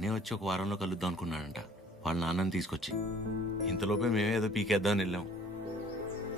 తనే వచ్చి ఒక వారంలో కలుద్దాం అనుకున్నాడంట వాళ్ళ నాన్నని తీసుకొచ్చి. ఇంతలోపే మేమే ఏదో పీకేద్దామని వెళ్ళాం.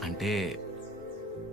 అంటే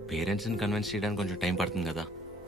పేరెంట్స్ని కన్విన్స్ చేయడానికి కొంచెం టైం పడుతుంది కదా.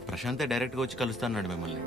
ప్రశాంతే డైరెక్ట్గా వచ్చి కలుస్తా అన్నాడు మిమ్మల్ని.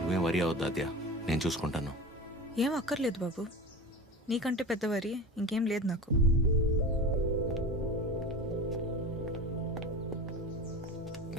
నువ్వేం వరి అవద్దు ఆద్య, నేను చూసుకుంటాను. ఏం అక్కర్లేదు బాబు, నీకంటే పెద్దవారి ఇంకేం లేదు నాకు.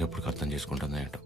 ఎప్పుడు అర్థం చేసుకుంటుందో ఏంటో.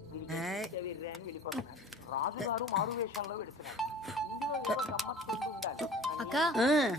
అక్క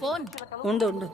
ఫోన్ ఉండు ఉండు.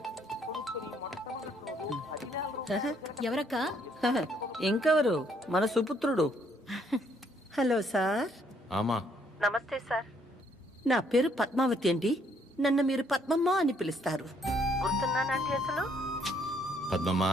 ఎవరక్క? ఇంకెవరు? మన సుపుత్రుడు. Hello sir. ఆమా. నమస్తే సార్. నా పేరు పద్మావతి అండి. నన్ను మీరు పద్మమ్మ అని పిలుస్తారు. గుర్తున్నానండి అసలు? పద్మమ్మ.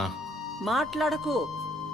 మాట్లాడకు.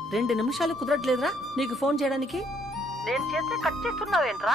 2 నిమిషాలు కుదరట్లేదురా నీకు ఫోన్ చేయడానికి? నేను చేస్తే కట్ చేస్తున్నావేంట్రా?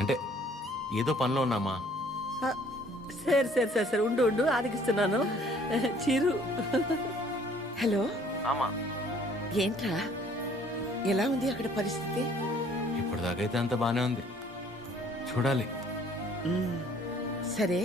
అంటే ఏదో పనిలో ఉన్నామా. సరే సరే సరే సరే ఉండు ఉండు ఆదికిస్తున్నాను. చిరు. హలో. ఆమా. ఏంట్రా, ఎలా ఉంది అక్కడ పరిస్థితి? ఇప్పటిదాకైతే అంత బానే ఉంది, చూడాలి. సరే,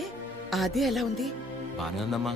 అది ఎలా ఉంది? బానే ఉందమ్మా.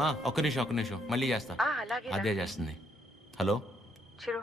మా ఒక్క నిమిషం మళ్ళీ చేస్తా. అదే చేస్తుంది. హలో చిరు,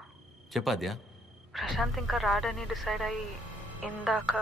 చెప్పాద్యా. ప్రశాంత్ ఇంకా రాడని డిసైడ్ అయ్యి ఇందాక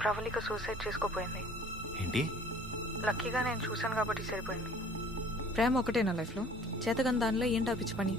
ప్రవళిక సూసైడ్ చేసుకోపోయింది. ఏంటి? లక్కీగా నేను చూశాను కాబట్టి సరిపోయింది. ప్రేమ ఒకటే నా లైఫ్లో, చేతగాని దానిలో ఏంటా పిచ్చి పని?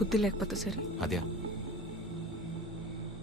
బుద్ధి లేకపోతే సరే. అద్యా,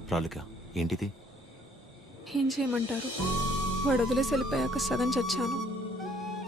ప్రాలిక ఏంటిది? ఏం చేయమంటారు? వాడు వదిలేసి వెళ్ళిపోయాక సగం చచ్చాను.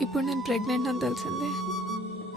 ఇప్పుడు నేను ప్రెగ్నెంట్ అని తెలిసిందే.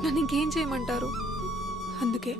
నన్ను ఇంకేం చేయమంటారు? అందుకే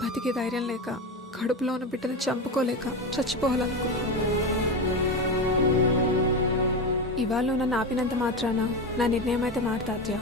బతికే ధైర్యం లేక, కడుపులో ఉన్న బిడ్డను చంపుకోలేక చచ్చిపోవాలనుకున్నాను. ఇవాళ నన్ను ఆపినంత మాత్రాన నా నిర్ణయం అయితే మారుతాద్య.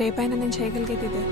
రేపైనా నేను చేయగలిగేది ఇదే.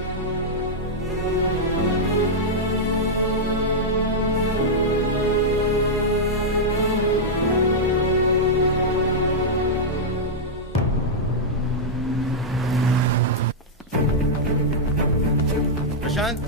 ప్రశాంత్,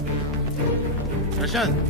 ప్రశాంత్.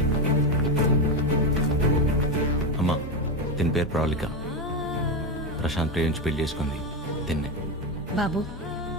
అమ్మా, తిని పేరు ప్రాలిక. ప్రశాంత్ ప్రేమించి పెళ్లి చేసుకుంది తిన్నే. బాబు,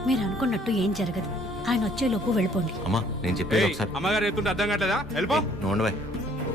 మీరు అనుకున్నట్టు ఏం జరగదు. ఆయన వచ్చేలోపు వెళ్ళిపోండి. అమ్మా, నేను చెప్పేది ఒకసారి. అమ్మగారు ఎత్తుంటే అర్థం కావట్లేదా? వెళ్ళిపో. నోండవే.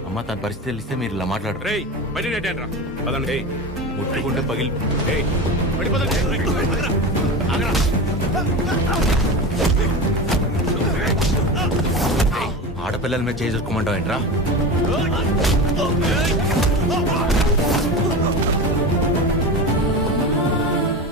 అమ్మా, తన పరిస్థితి తెలిస్తే మీరు ఇలా మాట్లాడరు. రేయ్, బయట నెట్టండి రా. పదండి. ముట్టుకుంటే పగిలి. ఆడపిల్లల మీద చేసుకోమంటావు ఏంట్రా?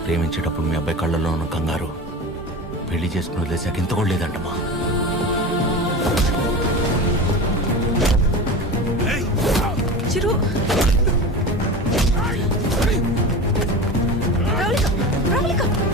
ప్రేమించేటప్పుడు మీ అబ్బాయి కళ్ళల్లో ఉన్న కంగారు పెళ్లి చేసుకుని వదిలేసాక ఇంత కూడా లేదంటమ్మా. చిరు,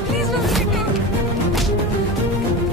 ప్లీజ్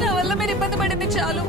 నా వల్ల మీరు ఇబ్బంది పడింది చాలు.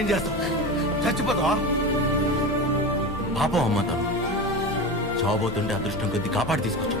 ఏం చేస్తావు? చచ్చిపోతావా? పాపం అమ్మ, తను చావబోతుంటే అదృష్టం కొద్ది కాపాడి తీసుకొచ్చు.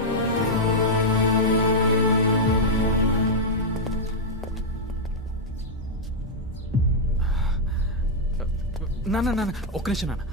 నాన్న ఒక్క నిమిషం నాన్న,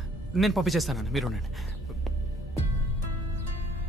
నేను పంపించేస్తాను. మీరు ఉండండి.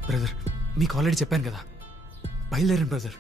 బ్రదర్, మీకు ఆల్రెడీ చెప్పాను కదా, బయలుదేరండి బ్రదర్.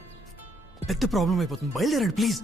పెద్ద ప్రాబ్లం అయిపోతుంది, బయలుదేరండి ప్లీజ్.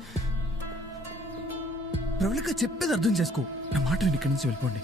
ప్రవళిక చెప్పేది అర్థం చేసుకో. నా మాట విని ఇక్కడి నుంచి వెళ్ళిపోండి.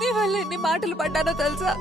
నీ వల్ల ఎన్ని మాటలు పడ్డానో తెలుసా?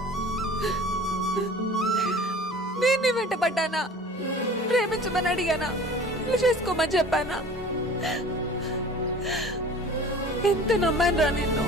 నేను నీ వెంట పడ్డానా? ప్రేమించమని అడిగానా? పెళ్లి చేసుకోమని చెప్పానా? ఎంత నమ్మాను రా నిన్ను.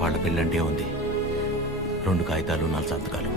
వాళ్ళ పెళ్ళంటే ఉంది, 2 కాగితాలు 4 సంతకాలు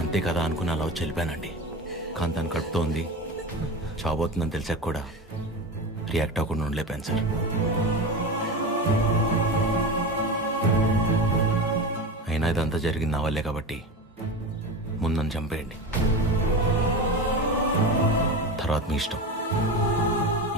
అంతే కదా అనుకుని అలా వచ్చి వెళ్ళిపోయానండి. కానీ తను కడుపుతో ఉంది, చావబోతుందని తెలిసాక కూడా రియాక్ట్ అవ్వకుండా ఉండలేపాను సార్. అయినా ఇదంతా జరిగింది నా వల్లే కాబట్టి ముందు నన్ను చంపేయండి, తర్వాత మీ ఇష్టం.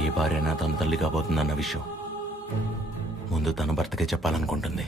ఏ భార్యనా తన తల్లి కాబోతుందన్న విషయం ముందు తన భర్తకే చెప్పాలనుకుంటుంది.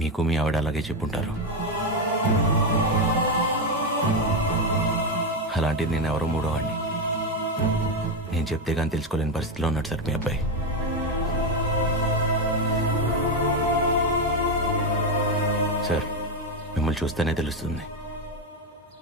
మీకు మీ ఆవిడ అలాగే చెప్పుంటారు. అలాంటిది నేను ఎవరో మూడో వాడిని. నేను చెప్తే కానీ తెలుసుకోలేని పరిస్థితిలో ఉన్నాడు సార్ మీ అబ్బాయి. సార్, మిమ్మల్ని చూస్తేనే తెలుస్తుంది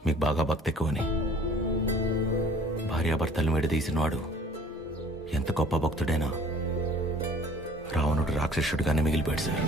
మీకు బాగా భక్తి ఎక్కువని. భార్యాభర్తలను విడదీసినవాడు ఎంత గొప్ప భక్తుడైనా రావణుడు రాక్షసుడిగానే మిగిలిపోయాడు సార్.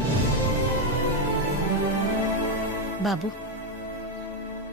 బాబు,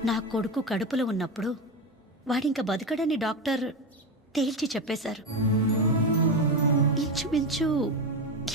నా కొడుకు కడుపులో ఉన్నప్పుడు వాడింక బతకడని డాక్టర్ తేల్చి చెప్పేశారు. ఇంచుమించు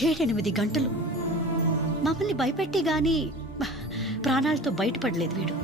7-8 గంటలు మమ్మల్ని భయపెట్టి గాని ప్రాణాలతో బయటపడలేదు వీడు.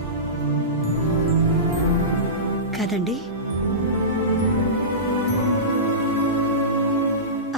కదండి?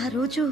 ఆ రోజు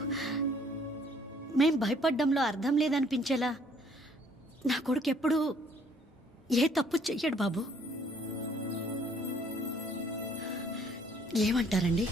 మేం భయపడ్డంలో అర్థం లేదనిపించేలా నా కొడుకు ఎప్పుడూ ఏ తప్పు చెయ్యడు బాబు. ఏమంటారండి?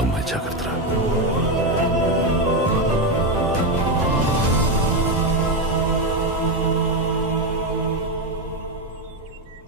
అమ్మాయి జాగ్రత్త.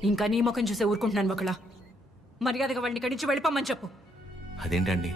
ఇంకా నీ ముఖం చూసే ఊరుకుంటున్నాను ఒకలా. మర్యాదగా వాడిని ఇక్కడి నుంచి వెళ్ళిపోమని చెప్పు. అదేంటండి,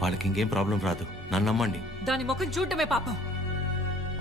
వాళ్ళకి ఇంకేం ప్రాబ్లం రాదు, నన్ను నమ్మండి. దాని ముఖం చూడటమే పాపం.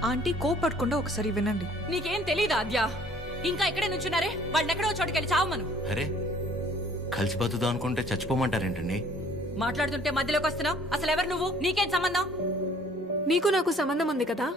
ఆంటీ కోపడకుండా ఒకసారి వినండి. నీకేం తెలీదా అద్యా? ఇంకా ఇక్కడే నుంచున్నారే, వాళ్ళని ఎక్కడో చోటుకెళ్ళి చావమను. అరే, కలిసి బతుకుదాం అనుకుంటే చచ్చిపోమంటారేంటండి? మాట్లాడుతుంటే మధ్యలోకి వస్తున్నావు. అసలు ఎవరు నువ్వు? నీకేం సంబంధం? నీకు నాకు సంబంధం ఉంది కదా.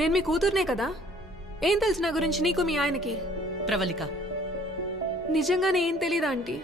నేను మీ కూతుర్నే కదా. ఏం తెలుసు నా గురించి నీకు మీ ఆయనకి? ప్రవళిక, నిజంగానే ఏం తెలీదా ఆంటీ?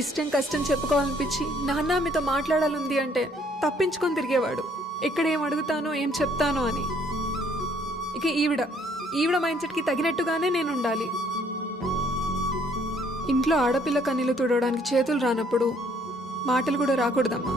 ఇష్టం కష్టం చెప్పుకోవాలనిపించి నాన్న మీతో మాట్లాడాలంది అంటే తప్పించుకొని తిరిగేవాడు. ఎక్కడ ఏం అడుగుతానో ఏం చెప్తానో అని. ఇక ఈవిడ మైండ్ సెట్కి తగినట్టుగానే నేను ఉండాలి. ఇంట్లో ఆడపిల్ల కన్నీళ్లు తుడవడానికి చేతులు రానప్పుడు మాటలు కూడా రాకూడదమ్మా.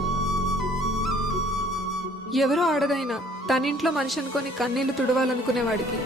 ఎవరో ఆడదైనా తన ఇంట్లో మనిషి అనుకొని కన్నీళ్లు తుడవాలనుకునేవాడికి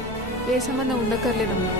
ఏ సంబంధం ఉండక్కర్లేదమ్మా.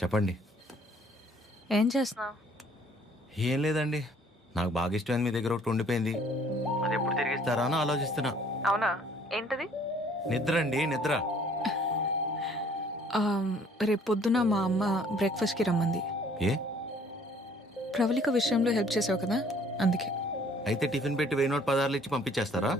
చెప్పండి. ఏం చేస్తున్నావు? ఏం లేదండి, నాకు బాగా ఇష్టమైంది మీ దగ్గర ఒకటి ఉండిపోయింది. అది ఎప్పుడు తిరిగిస్తారా అని ఆలోచిస్తున్నా. అవునా? ఏంటది? నిద్ర అండి, నిద్ర. రేపు పొద్దున మా అమ్మ బ్రేక్ఫాస్ట్కి రమ్మంది. ఏ? ప్రవళిక విషయంలో హెల్ప్ చేసావు కదా, అందుకే. అయితే టిఫిన్ పెట్టి 1000 నోట్ 10 ఇచ్చి పంపించేస్తారా?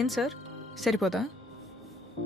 ఏం సార్, సరిపోదా?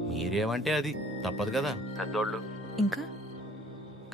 మీరేమంటే అది తప్పదు కదా, పెద్దోళ్ళు. ఇంకా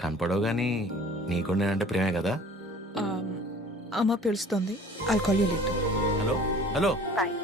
కనపడవు కానీ నీకు నేనంటే ప్రేమే కదా. అమ్మ పిలుస్తుంది. I'll call you later. Hello hello. Bye.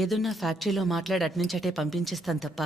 ఏదున్నా ఫ్యాక్టరీలో మాట్లాడి అట్నుంచటే పంపించేస్తాను తప్ప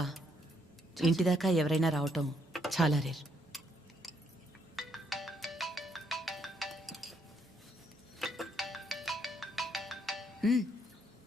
ఇంటిదాకా ఎవరైనా రావటం చాలా రేర్.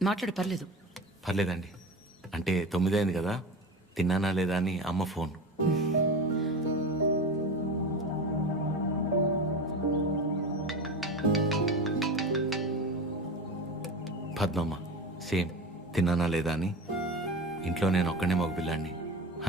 మాట్లాడు, పర్లేదు. పర్లేదండి, అంటే 9 అయింది కదా, తిన్నానా లేదా అని అమ్మ ఫోన్. పద్మమ్మ సేమ్, తిన్నానా లేదా అని. ఇంట్లో నేను ఒక్కనే మగపిల్లాడిని,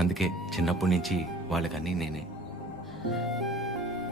అందుకే చిన్నప్పటి నుంచి వాళ్ళకన్నీ నేనే.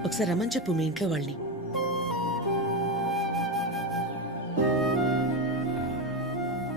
ఒకసారి రమ్మని చెప్పు మీ ఇంట్లో వాళ్ళని.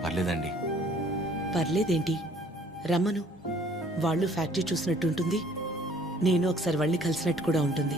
పర్లేదండి. పర్లేదేంటి, రమ్మను. వాళ్ళు ఫ్యాక్టరీ చూసినట్టు ఉంటుంది, నేను ఒకసారి వాళ్ళని కలిసినట్టు కూడా ఉంటుంది.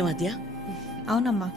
ఏమద్యా? అవునమ్మా,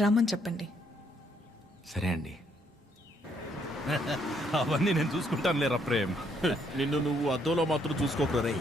రామని చెప్పండి. సరే అండి. అవన్నీ నేను చూసుకుంటాను లేరా ప్రేమ్. నిన్ను నువ్వు అద్దంలో మాత్రం చూసుకోకరా రే.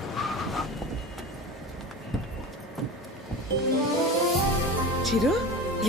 చిరు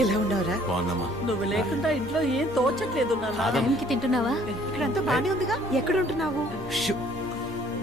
ఎలా ఉన్నావురా? బాగుందమ్మా. నువ్వు లేకుండా ఇంట్లో ఏం తోచట్లేదు నాన్న. టైంకి తింటున్నావా? ఇక్కడంతా బాగానే ఉందిగా. ఎక్కడ ఉంటున్నావు? షూ.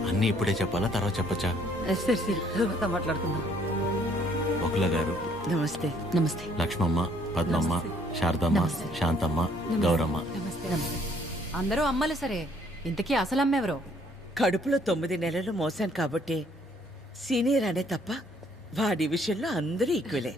అన్నీ ఇప్పుడే చెప్పాలా, తర్వాత చెప్పచ్చా? సరే సరే, తర్వాత మాట్లాడుకుందాం. బకుల గారు, నమస్తే. నమస్తే. లక్ష్మమ్మ, పద్మమ్మ, శారదమ్మ, శాంతమ్మ, గౌరమ్మ. అందరూ అమ్మలు సరే, ఇంతకీ అసలు అమ్మెవరో? కడుపులో 9 నెలలు మోసాను కాబట్టి సీనియర్ అనే తప్ప వాడి విషయంలో అందరూ ఈక్వలే.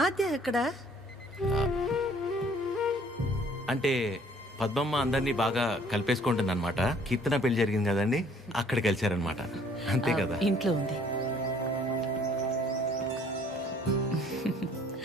ఆద్య ఎక్కడ? అంటే పద్మమ్మ అందరినీ బాగా కలిపేసుకుంటుంది అనమాట. కీర్తన పెళ్లి జరిగింది కదండి, అక్కడ కలిశారనమాట. అంతే కదా. ఇంట్లో ఉంది.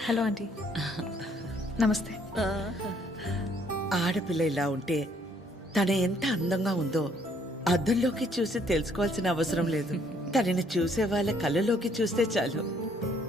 Hello aunty. నమస్తే. ఆడపిల్ల ఇలా ఉంటే తన ఎంత అందంగా ఉందో అద్దంలోకి చూసి తెలుసుకోవాల్సిన అవసరం లేదు. తనని చూసే వాళ్ళ కళ్ళలోకి చూస్తే చాలు.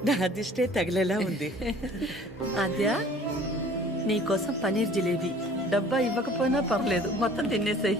నా దిష్టే తగిలేలా ఉంది. ఆద్య, నీకోసం పనీర్ జిలేబీ. డబ్బా ఇవ్వకపోయినా పర్లేదు, మొత్తం తినేసాయి.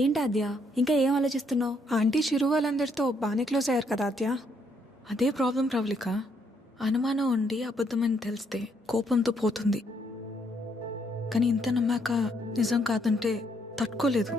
ఏంటి ఆద్య, ఇంకా ఏం ఆలోచిస్తున్నావు? ఆంటీ చిరు వాళ్ళందరితో బాగానే క్లోజ్ అయ్యారు కదా ఆద్య. అదే ప్రాబ్లం ప్రవళిక. అనుమానం ఉండి అబద్ధమని తెలిస్తే కోపంతో పోతుంది. కానీ ఇంత నమ్మాక నిజం కాదంటే తట్టుకోలేదు.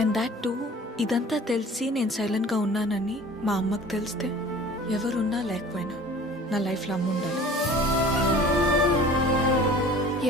అండ్ దాట్ టూ, ఇదంతా తెలిసి నేను సైలెంట్గా ఉన్నానని మా అమ్మకు తెలిస్తే ఎవరున్నా లేకపోయినా నా లైఫ్లో అమ్మ ఉండాలి.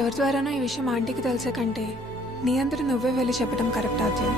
ఎవరి ద్వారానో ఈ విషయం ఆంటీకి తెలిసే కంటే నీ అందరూ నువ్వే వెళ్ళి చెప్పడం కరెక్ట్ ఆద్య.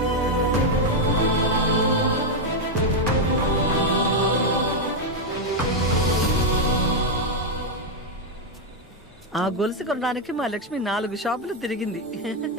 ఆ గొలుసు కొనడానికి మా లక్ష్మి 4 షాపులు తిరిగింది.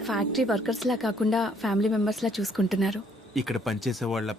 ఫ్యాక్టరీ వర్కర్స్ లా కాకుండా ఫ్యామిలీ మెంబర్స్ లా చూసుకుంటున్నారు. ఇక్కడ పనిచేసే వాళ్ళ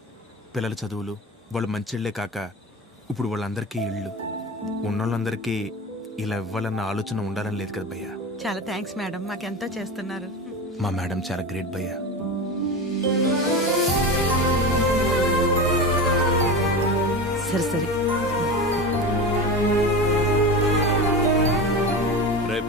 పిల్లల చదువులు, వాళ్ళ మంచిళ్లే కాక ఇప్పుడు వాళ్ళందరికీ ఇళ్ళు ఉన్నోళ్ళందరికీ ఇలా ఇవ్వాలన్న ఆలోచన ఉండాలని లేదు కదా భయ్యా. చాలా థ్యాంక్స్ మేడం, మాకెంతో చేస్తున్నారు. మా మేడం చాలా గ్రేట్ భయ్యా. సరే సరే.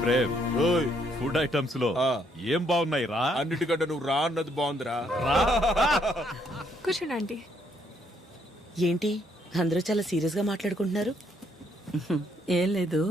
ప్రేమ్, ఫుడ్ ఐటమ్స్ లో ఏం బాగున్నాయి రా? అన్నిటికంటే నువ్వు రా అన్నది బాగుందిరా. కూర్చోండి ఆంటీ. ఏంటి అందరూ చాలా సీరియస్గా మాట్లాడుకుంటున్నారు? ఏం లేదు,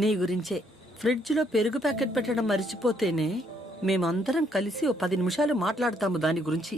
నీ గురించే. ఫ్రిడ్జ్లో పెరుగు ప్యాకెట్ పెట్టడం మర్చిపోతేనే మేమందరం కలిసి 10 నిమిషాలు మాట్లాడతాము దాని గురించి.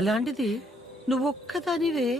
అలాంటిది నువ్వొక్కదానివే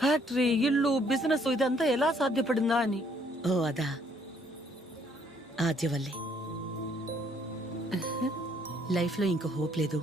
ఫ్యాక్టరీ, ఇల్లు, బిజినెస్ ఇదంతా ఎలా సాధ్యపడిందా అని. ఓ అదా, ఆద్య వల్లే. లైఫ్లో ఇంకో హోప్ లేదు,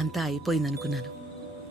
అంతా అయిపోయిందనుకున్నాను.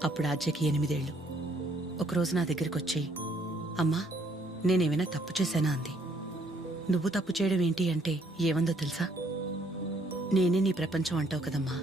అప్పుడు ఆద్యకి 8 ఏళ్ళు. ఒకరోజు నా దగ్గరికి వచ్చి, అమ్మా నేనేమైనా తప్పు చేశానా అంది. నువ్వు తప్పు చేయడం ఏంటి అంటే ఏమందో తెలుసా? నేనే నీ ప్రపంచం అంటావు కదమ్మా,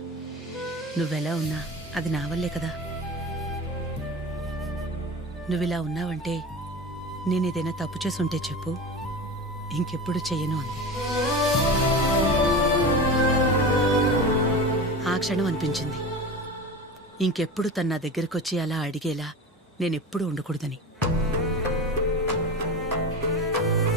నువ్వెలా ఉన్నా అది నా వల్లే కదా. నువ్విలా ఉన్నావంటే నేనేదైనా తప్పు చేసుంటే చెప్పు, ఇంకెప్పుడు చెయ్యను అంది. ఆ క్షణం అనిపించింది ఇంకెప్పుడు తన నా దగ్గరకు వచ్చి అలా అడిగేలా నేనెప్పుడు ఉండకూడదని.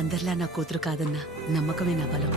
అందరిలా నా కూతురు కాదన్న నమ్మకమే నా బలం.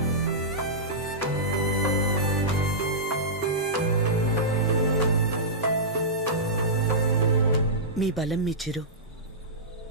మీ బలం మీ చిరు,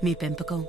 మీ పెంపకం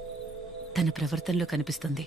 తన ప్రవర్తనలో కనిపిస్తుంది.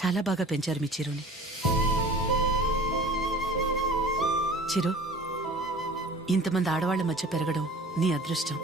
చాలా బాగా పెంచారు మీ చిరుని. చిరు, ఇంతమంది ఆడవాళ్ల మధ్య పెరగడం నీ అదృష్టం.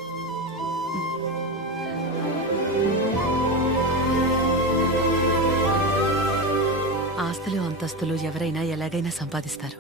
ఆస్తులు అంతస్తులు ఎవరైనా ఎలాగైనా సంపాదిస్తారు,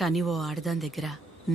కానీ ఓ ఆడదాని దగ్గర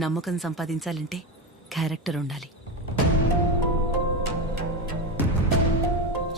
నమ్మకం సంపాదించాలంటే క్యారెక్టర్ ఉండాలి.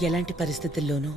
ఎలాంటి పరిస్థితుల్లోనూ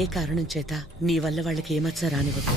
ఏ కారణం చేత నీ వల్ల వాళ్ళకి ఏమచ్చా రానివ్వదు.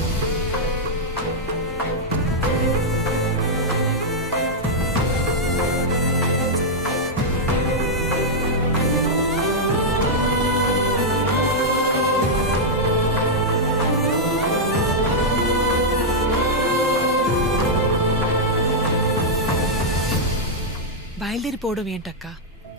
బయలుదేరిపోవడం ఏంటక్క?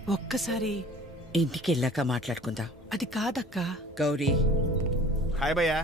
ఒక్కసారి ఇంటికి వెళ్ళాక మాట్లాడుకుందాం. అది కాదక్క. గౌరీ, హాయ్ భయ్యా.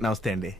నమస్తే అండి.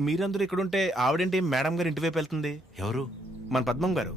మీరందరూ ఇక్కడుంటే ఆవిడేంటి మేడం గారు ఇంటి వైపు వెళ్తుంది? ఎవరు? మన పద్మం గారు.